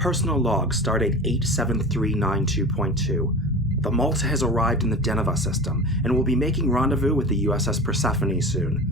Personal log, stardate 87392.2. The Malta has arrived in the Deneva system and will be making rendezvous with the USS Persephone soon.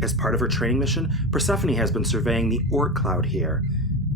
As part of her training mission, Persephone has been surveying the Oort cloud here.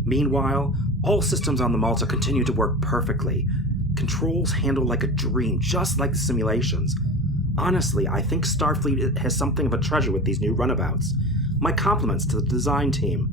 Meanwhile, all systems on the Malta continue to work perfectly. Controls handle like a dream, just like the simulations. Honestly, I think Starfleet has something of a treasure with these new runabouts. My compliments to the design team.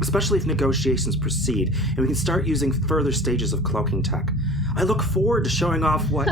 Especially if negotiations proceed and we can start using further stages of cloaking tech. I look forward to showing off what...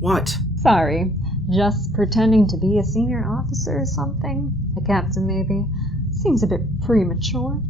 What? Sorry. Just pretending to be a senior officer or something? A captain, maybe? Seems a bit premature.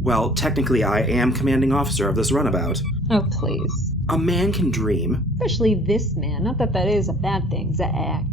Well, technically I am commanding officer of this runabout. Oh, please. A man can dream. Especially this man. Not that that is a bad thing, Zack.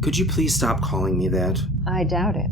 Could you please stop calling me that? I doubt it.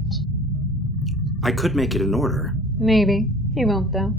I could make it in order. Maybe. He won't, though.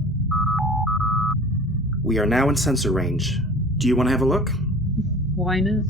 We are now in sensor range. Do you want to have a look? Why not?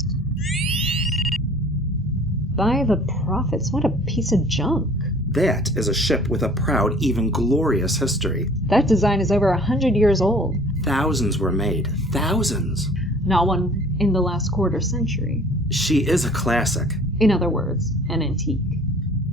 By the prophets, what a piece of junk. That is a ship with a proud, even glorious history. That design is over 100 years old. Thousands were made. Thousands. Not one in the last quarter century. She is a classic. In other words, an antique.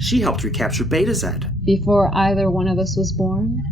She helped recapture Beta Z. Before either one of us was born?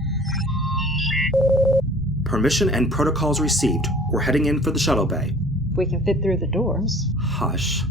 Permission and protocols received. We're heading in for the shuttle bay. We can fit through the doors. Hush.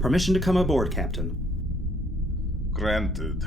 Permission to come aboard, Captain. Granted.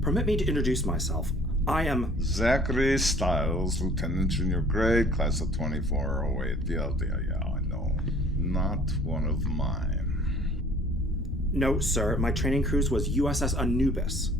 Permit me to introduce myself. I am... Zachary Stiles, Lieutenant Junior Grade, Class of 2408. Yeah, I know. Not one of mine. No, sir. My training cruise was USS Anubis.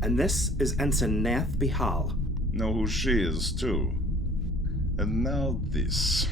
And this is Ensign Nath Bihal. Know who she is, too. And now this.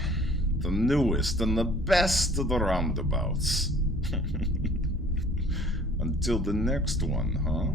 The newest and the best of the roundabouts. Until the next one, huh?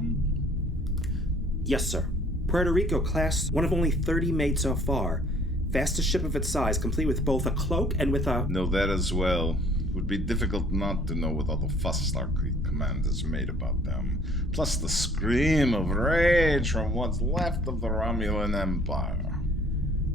Yes, sir. Puerto Rico class, one of only 30 made so far. Fastest ship of its size, complete with both a cloak and with a... Know that as well. It would be difficult not to know with all the fuss Starfleet Command has made about them. Plus the scream of rage from what's left of the Romulan Empire.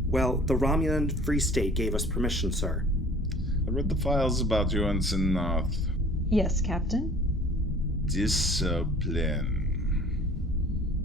Well, the Romulan Free State gave us permission, sir. I read the files about you, Ensign Nath. Yes, Captain. Discipline.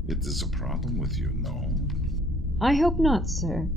It is a problem with you, no? I hope not, sir.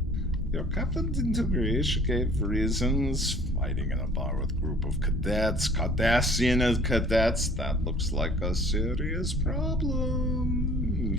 Your captain didn't agree. She gave reasons. Fighting in a bar with a group of cadets. Cardassian cadets. That looks like a serious problem.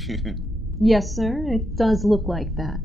Yes, sir. It does look like that.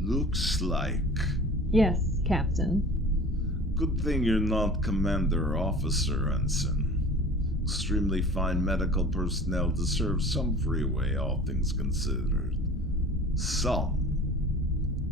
Looks like. Yes, Captain. Good thing you're not Commander Officer, Ensign. Extremely fine medical personnel deserve some freeway, all things considered. Some.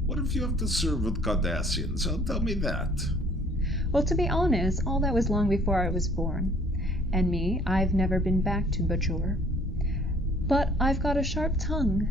What if you have to serve with Cardassians? So tell me that. Well, to be honest, all that was long before I was born. And me, I've never been back to Bajor. But I've got a sharp tongue.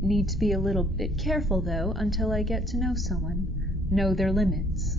Need to be a little bit careful, though, until I get to know someone. Know their limits.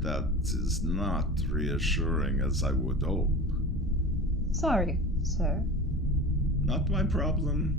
That is not reassuring as I would hope. Sorry, sir. Not my problem.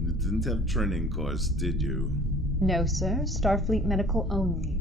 You didn't have training course, did you? No, sir. Starfleet medical only.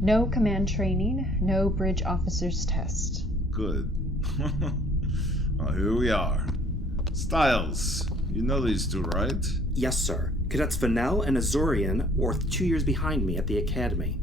No command training, no bridge officer's test. Good. Well, here we are. Stiles, you know these two, right? Yes, sir. Cadets Vanel and Azorian were 2 years behind me at the academy.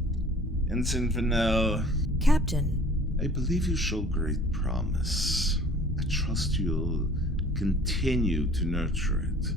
Ensign Vanel. Captain. I believe you show great promise. I trust you'll continue to nurture it.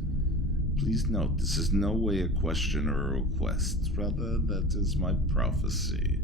Please note, this is no way a question or a request. Rather, that is my prophecy.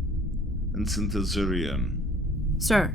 Ensign Azorian. Sir.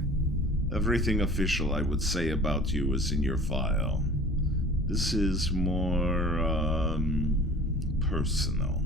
Everything official I would say about you is in your file. This is more, personal.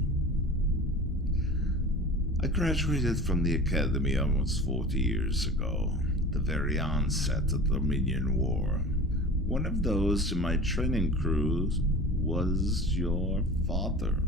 I graduated from the academy almost 40 years ago, the very onset of the Dominion War. One of those in my training crew was your father.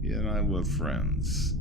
He and I were friends.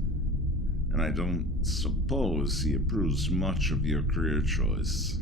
and I don't suppose he approves much of your career choice.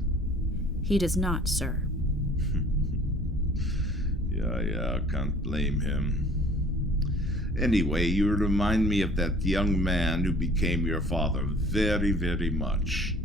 He does not, sir. Yeah, can't blame him. Anyway, you remind me of that young man who became your father very, very much.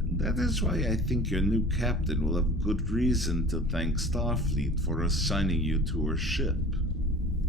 And that is why I think your new captain will have good reason to thank Starfleet for assigning you to her ship.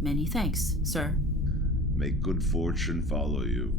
Many thanks, sir. May good fortune follow you.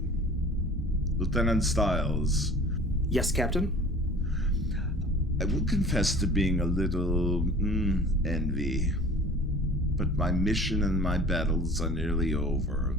Lieutenant Stiles. Yes, Captain? I will confess to being a little envy. But my mission and my battles are nearly over.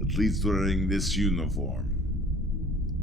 At least wearing this uniform.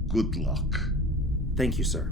Good luck. Thank you, sir.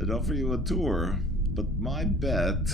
I'd offer you a tour, but my bet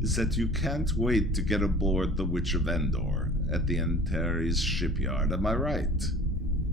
is that you can't wait to get aboard the Witch of Endor at the Antares shipyard. Am I right?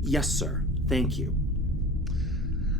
Yes, sir. Thank you.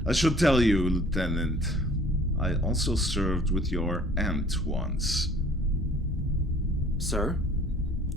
I should tell you, Lieutenant, I also served with your aunt once. Sir?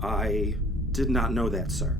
I did not know that, sir.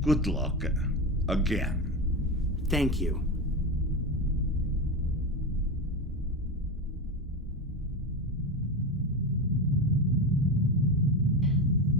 Good luck again. Thank you.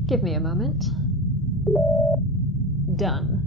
Give me a moment. Done.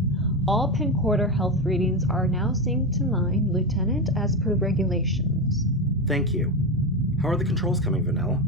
All Penquarter health readings are now synced to mine, Lieutenant, as per regulations. Thank you. How are the controls coming, Vanilla?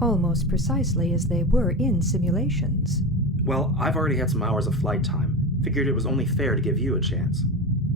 Almost precisely as they were in simulations. Well, I've already had some hours of flight time. Figured it was only fair to give you a chance.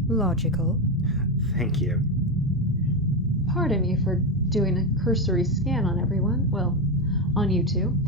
Logical. Thank you. Pardon me for doing a cursory scan on everyone. Well, on you two.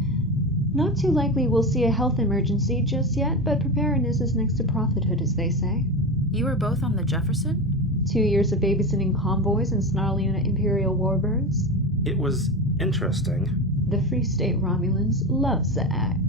Not too likely we'll see a health emergency just yet, but preparedness is next to prophethood, as they say. You were both on the Jefferson? 2 years of babysitting convoys and snarling at Imperial warbirds. It was interesting. The Free State Romulans love Zaak.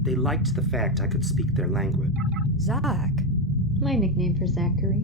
They liked the fact I could speak their language. Zach. My nickname for Zachary.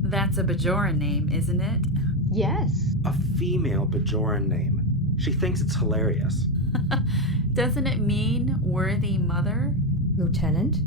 That's a Bajoran name, isn't it? Yes. A female Bajoran name. She thinks it's hilarious. Doesn't it mean worthy mother? Lieutenant,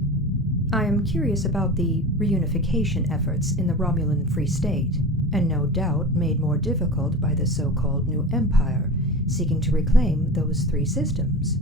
I am curious about the reunification efforts in the Romulan Free State, and no doubt made more difficult by the so-called New Empire seeking to reclaim those 3 systems.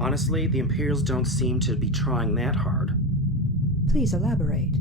Honestly, the Imperials don't seem to be trying that hard. Please elaborate.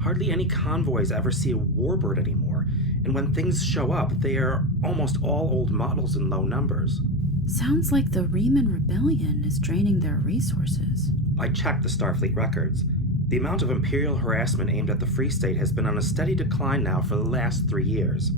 Hardly any convoys ever see a warbird anymore, and when things show up, they are almost all old models in low numbers. Sounds like the Riemann Rebellion is draining their resources. I checked the Starfleet records. The amount of Imperial harassment aimed at the Free State has been on a steady decline now for the last 3 years,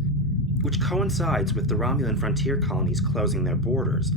which coincides with the Romulan frontier colonies closing their borders,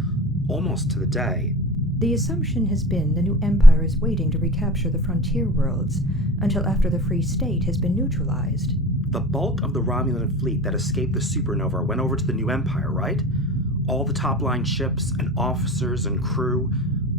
almost to the day. The assumption has been the New Empire is waiting to recapture the frontier worlds until after the Free State has been neutralized. The bulk of the Romulan fleet that escaped the supernova went over to the New Empire, right? All the top-line ships and officers and crew.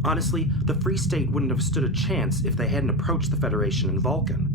Honestly, the Free State wouldn't have stood a chance if they hadn't approached the Federation in Vulcan.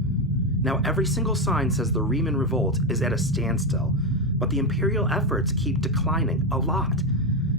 Now, every single sign says the Riemann Revolt is at a standstill, but the Imperial efforts keep declining a lot,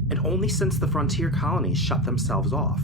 and only since the frontier colonies shut themselves off.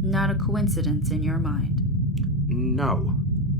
Not a coincidence in your mind. No.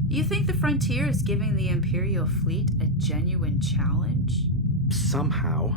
You think the frontier is giving the Imperial fleet a genuine challenge? Somehow.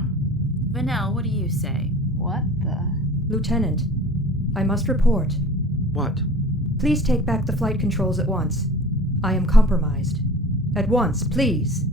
Vanell, what do you say? What the? Lieutenant, I must report. What? Please take back the flight controls at once. I am compromised. At once, please.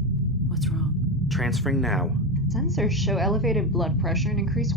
What's wrong? Transferring now. Sensors show elevated blood pressure and increased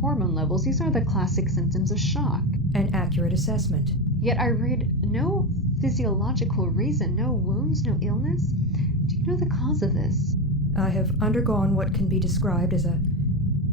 hormone levels. These are the classic symptoms of shock. An accurate assessment. Yet I read no physiological reason, no wounds, no illness. Do you know the cause of this? I have undergone what can be described as a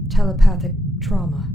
telepathic trauma.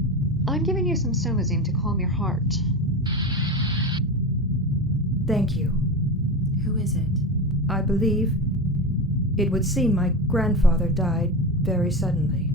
I'm giving you some Somazine to calm your heart. Thank you. Who is it? I believe it would seem my grandfather died very suddenly.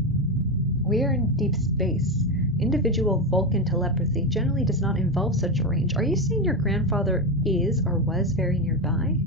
We are in deep space. Individual Vulcan telepathy generally does not involve such a range. Are you saying your grandfather is or was very nearby?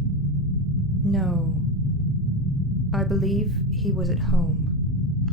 No. I believe he was at home.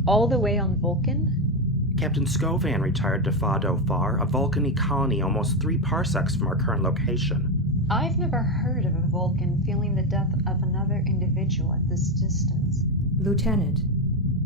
All the way on Vulcan? Captain Scovan retired to Fado Far, a Vulcan colony almost 3 parsecs from our current location. I've never heard of a Vulcan feeling the death of another individual at this distance. Lieutenant,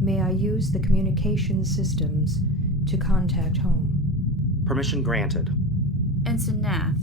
may I use the communication systems to contact home? Permission granted. Ensign Nath,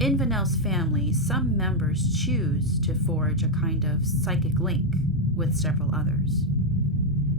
in Vanel's family, some members choose to forge a kind of psychic link with several others.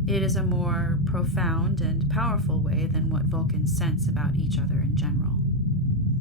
It is a more profound and powerful way than what Vulcans sense about each other in general.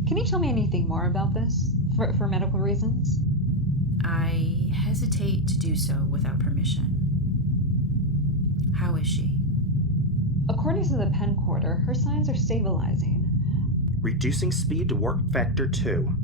Can you tell me anything more about this? For medical reasons? I hesitate to do so without permission. How is she? According to the pen quarter, her signs are stabilizing. Reducing speed to warp factor 2.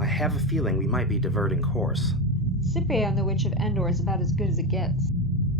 I have a feeling we might be diverting course. Sippe on the Witch of Endor is about as good as it gets.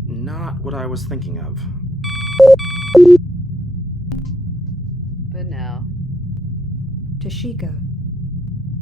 Not what I was thinking of. Vanel, Tashika,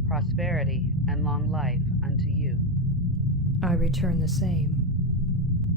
prosperity and long life unto you. I return the same.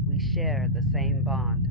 We share the same bond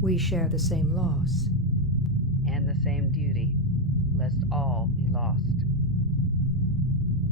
We share the same loss. and the same duty, lest all be lost.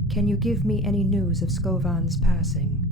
Can you give me any news of Skovan's passing?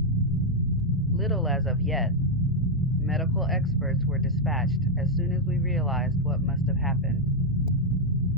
Little as of yet. Medical experts were dispatched as soon as we realized what must have happened.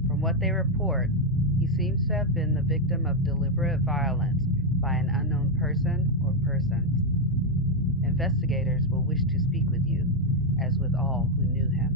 From what they report, he seems to have been the victim of deliberate violence by an unknown person or persons. Investigators will wish to speak with you, as with all who knew him.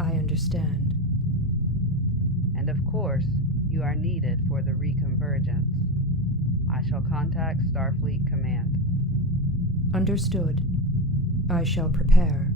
I understand. And of course, you are needed for the reconvergence. I shall contact Starfleet Command. Understood. I shall prepare.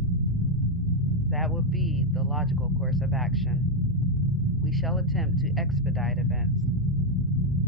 That would be the logical course of action. We shall attempt to expedite events.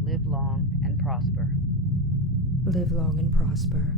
Live long and prosper. Live long and prosper.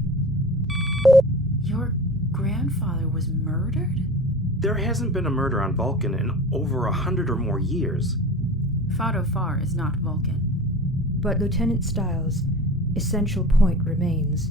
Your grandfather was murdered? There hasn't been a murder on Vulcan in over 100 or more years. Fado Far is not Vulcan. But Lieutenant Stiles' essential point remains.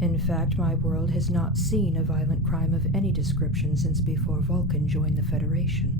In fact, my world has not seen a violent crime of any description since before Vulcan joined the Federation.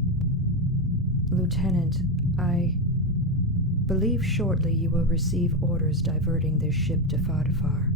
Lieutenant, I believe shortly you will receive orders diverting this ship to Fado Far.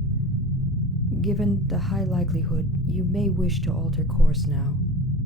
Given the high likelihood, you may wish to alter course now.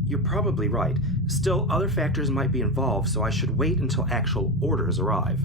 You're probably right. Still, other factors might be involved, so I should wait until actual orders arrive.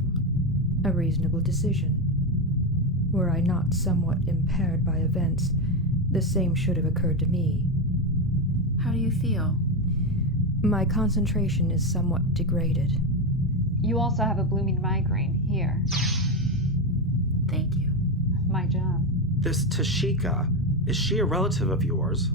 A reasonable decision. Were I not somewhat impaired by events, the same should have occurred to me. How do you feel? My concentration is somewhat degraded. You also have a blooming migraine here. Thank you. My job. This Tashika, is she a relative of yours?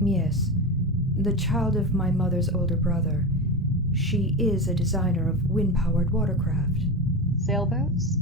Yes, the child of my mother's older brother. She is a designer of wind-powered watercraft. Sailboats?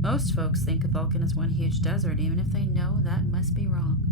Most folks think of Vulcan as one huge desert, even if they know that must be wrong.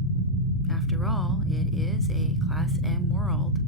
After all, it is a Class M world.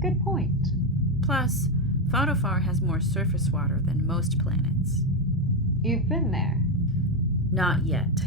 Good point. Plus, Fado Far has more surface water than most planets. You've been there. Not yet.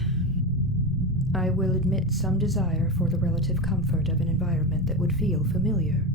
I will admit some desire for the relative comfort of an environment that would feel familiar.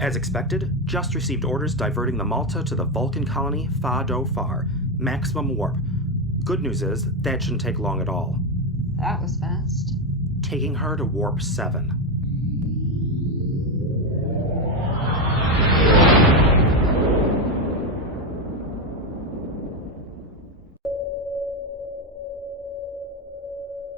As expected, just received orders diverting the Malta to the Vulcan colony Fado Far. Maximum warp. Good news is, that shouldn't take long at all. That was fast. Taking her to warp 7.